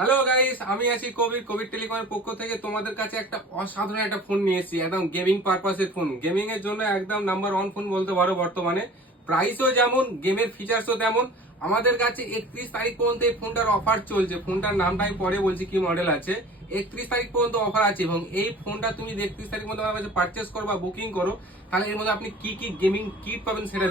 Hello guys, আমি আছি Covid টেলিকমের পক্ষ থেকে তোমাদের কাছে একটা অসাধারণ একটা ফোন নিয়ে এসেছি। একদম গেমিং পারপাসের ফোন, গেমিং এর জন্য একদম নাম্বার ওয়ান ফোন বলতে পারো বর্তমানে। প্রাইসও যেমন, গেমের ফিচার্সও তেমন। আমাদের কাছে 31 তারিখ পর্যন্ত এই ফোনটার অফার চলছে। ফোনটার নামটা আমি পরে বলছি কি মডেল আছে। 31 তারিখ পর্যন্ত অফার আছে এবং এই ফোনটা তুমি 31 তারিখ পর্যন্ত আমার কাছে পারচেস করো বা বুকিং করো, তাহলে এর মধ্যে আপনি কি কি গেমিং কিট পাবেন সেটা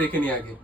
দেখে নিই আগে।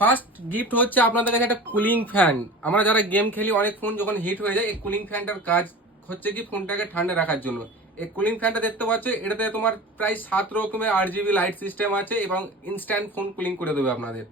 ফার্স্ট গিফট হচ্ছে আপনাদের কাছে একটা কুলিং ফ্যান। আমরা যারা গেম খেলি, অনেক ফোন যখন হিট হয়ে যায়, এই কুলিং ফ্যানটার কাজ হচ্ছে কি ফোনটাকে ঠান্ডা রাখার জন্য। এই কুলিং ফ্যানটা দেখতে পাচ্ছ, এটাতে তোমার প্রায় 7 রকমের RGB লাইট সিস্টেম আছে এবং ইনস্ট্যান্ট ফোন কুলিং করে দেবে আপনাদের।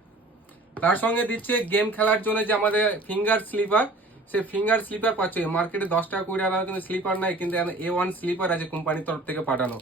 তার সঙ্গে দিচ্ছে গেম খেলার জন্য যে আমাদের ফিঙ্গার স্লিপার, সে ফিঙ্গার স্লিপার পাচ্ছে। মার্কেটে 10 টাকা 20 টাকা কিন্তু স্লিপার নাই, কিন্তু A1 স্লিপার আছে কোম্পানির তরফ থেকে পাঠানো।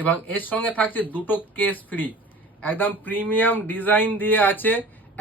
এবং এর সঙ্গে থাকছে দুটো কেস ফ্রি, একদম প্রিমিয়াম ডিজাইন দিয়ে আছে।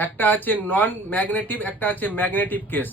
একটা আছে নন ম্যাগনেটিক, একটা আছে ম্যাগনেটিক কেস।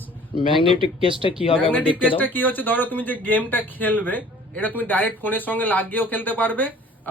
ম্যাগনেটিক কেসটা কি হবে? ম্যাগনেটিক কেসটা কি হচ্ছে, ধরো তুমি যে গেমটা খেলবে, এটা তুমি ডাইরেক্ট ফোনের সঙ্গে লাগিয়েও খেলতে পারবে।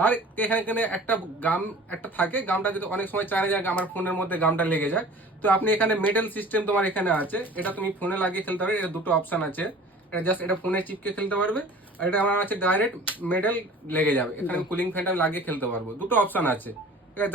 আর এখানে এখানে একটা গাম একটা থাকে, গামটা যদি অনেক সময় চায় না যে আমার ফোনের মধ্যে গামটা লেগে যায়, তো আপনি এখানে মেটাল সিস্টেম তোমার এখানে আছে, এটা তুমি ফোনে লাগিয়ে খেলতে পারবে। এটা দুটো অপশন আছে, এটা জাস্ট এটা ফোনে চিপকে খেলতে পারবে, আর এটা আমার আছে ডাইরেক্ট মেটাল লেগে যাবে, এখানে কুলিং ফ্যানটা লাগিয়ে খেলতে পারবো। দুটো অপশন আছে,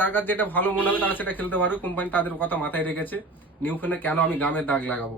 যার কাছে যেটা ভালো মনে হবে তারা সেটা খেলতে পারবে। কোম্পানি তাদের কথা মাথায় রেখেছে, নিউ ফোনে কেন আমি গামের দাগ লাগাবো।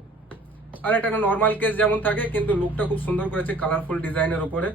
আর এটা একটা নর্মাল কেস যেমন থাকে, কিন্তু লুকটা খুব সুন্দর করেছে কালারফুল ডিজাইনের উপরে।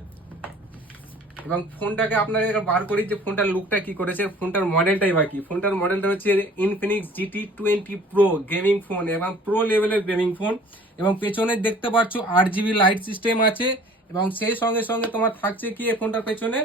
এবং ফোনটাকে আপনারা বার করি যে ফোনটার লুকটা কি করেছে, ফোনটার মডেলটাই বাকি। ফোনটার মডেলটা হচ্ছে Infinix GT20 pro gaming phone এবং প্রো লেভেলের গেমিং ফোন। এবং পেছনে দেখতে পাচ্ছ 8GB লাইট সিস্টেম আছে। এবং সেই সঙ্গে সঙ্গে তোমার থাকছে কি এই ফোনটার পেছনে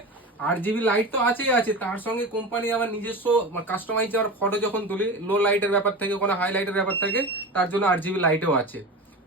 8GB লাইট তো আছেই আছে, তার সঙ্গে কোম্পানি আবার নিজস্ব কাস্টমাইজ আবার ফটো যখন তুলি, লো লাইটের ব্যাপার থেকে কোনো হাই লাইটের ব্যাপার থাকে, তার জন্য 8GB লাইটও আছে।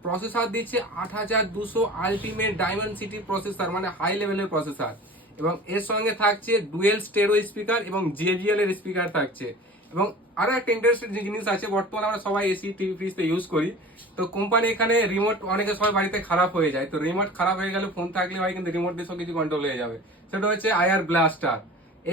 প্রসেসর দিচ্ছে 8200 আলটিমেট ডায়মন্ড প্রসেসর, মানে হাই লেভেলের প্রসেসর। এবং এর সঙ্গে থাকছে ডুয়েল স্টেরো স্পিকার এবং JBL এর স্পিকার থাকছে। এবং আরো একটা ইন্টারেস্টিং জিনিস আছে, বর্তমানে আমরা সবাই এসি টিভি ফ্রিজ ইউজ করি, তো কোম্পানি এখানে রিমোট, অনেকের সবাই বাড়িতে খারাপ হয়ে যায়, তো রিমোট খারাপ হয়ে গেলে ফোন থাকলে হয় কিন্তু রিমোট দিয়ে সব কিছু কন্ট্রোল হয়ে যাবে। সেটা হচ্ছে IR ব্লাস্টার।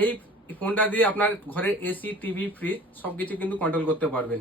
এই ফোনটা দিয়ে আপনার ঘরের এসি টিভি ফ্রিজ সবকিছু কিন্তু কন্ট্রোল করতে পারবেন।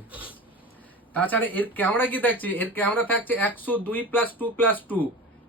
তাছাড়া এর ক্যামেরা কি থাকছে, এর ক্যামেরা থাকছে 102+2+2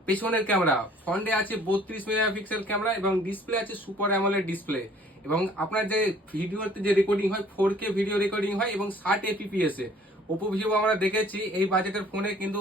পেছনের ক্যামেরা। ফ্রন্টে আছে 32 মেগাপিক্সেল ক্যামেরা এবং ডিসপ্লে আছে সুপার অ্যামোলেড ডিসপ্লে। এবং আপনার যে ভিডিওতে যে রেকর্ডিং হয় 4K ভিডিও রেকর্ডিং হয় এবং 60 fps এ। ওপো ভিভো আমরা দেখেছি এই বাজেটের ফোনে কিন্তু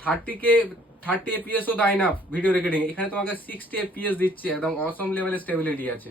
30 fps ও দেয় না ভিডিও রেকর্ডিং, এখানে তোমাকে 60 fps দিচ্ছে, একদম অসম লেভেলের স্টেবিলিটি আছে।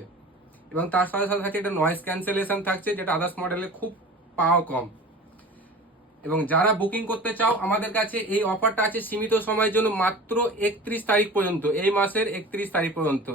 এবং তার সাথে সাথে থাকে এটা নয়েজ ক্যান্সেলেশন থাকছে, যেটা আদার্স মডেলে খুব পাওয়া কম। এবং যারা বুকিং করতে চাও, আমাদের কাছে এই অফারটা আছে সীমিত সময়ের জন্য, মাত্র 31 তারিখ পর্যন্ত, এই মাসের 31 তারিখ পর্যন্ত।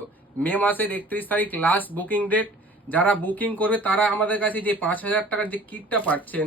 মে মাসের 31 তারিখ লাস্ট বুকিং ডেট। যারা বুকিং করবে তারা আমাদের কাছে যে 5000 টাকার যে কিটটা পাচ্ছেন,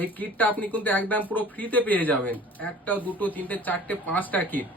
এই কিটটা আপনি কিন্তু একদম পুরো ফ্রিতে পেয়ে যাবেন। একটা, দুটো, তিনটে, চারটে, 5টা কিট।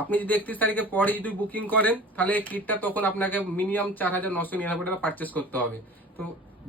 আপনি যদি 31 তারিখের পরে যদি বুকিং করেন, তাহলে এই কিটটা তখন আপনাকে মিনিমাম 4999 টাকা পারচেস করতে হবে। তো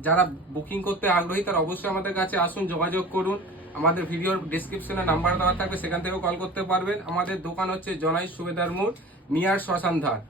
যারা বুকিং করতে আগ্রহী তারা অবশ্যই আমাদের কাছে আসুন, যোগাযোগ করুন। আমাদের ভিডিওর ডিসক্রিপশনে নাম্বার দেওয়া থাকবে, সেখান থেকেও কল করতে পারবেন। আমাদের দোকান হচ্ছে জনাই সুবেদার মোড়, নিয়ার শ্মশান ধার।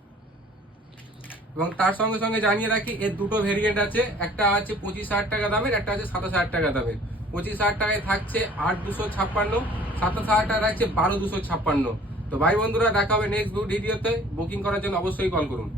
এবং তার সঙ্গে সঙ্গে জানিয়ে রাখি, এর দুটো ভেরিয়েন্ট আছে, একটা আছে 25,000 টাকা দামের, একটা আছে 27,000 টাকা দামের। 25,000 টাকায় থাকছে 8256, 27,000 টাকা থাকছে 12256। তো ভাই বন্ধুরা, দেখা হবে নেক্সট ভিডিওতে। বুকিং করার জন্য অবশ্যই কল করুন।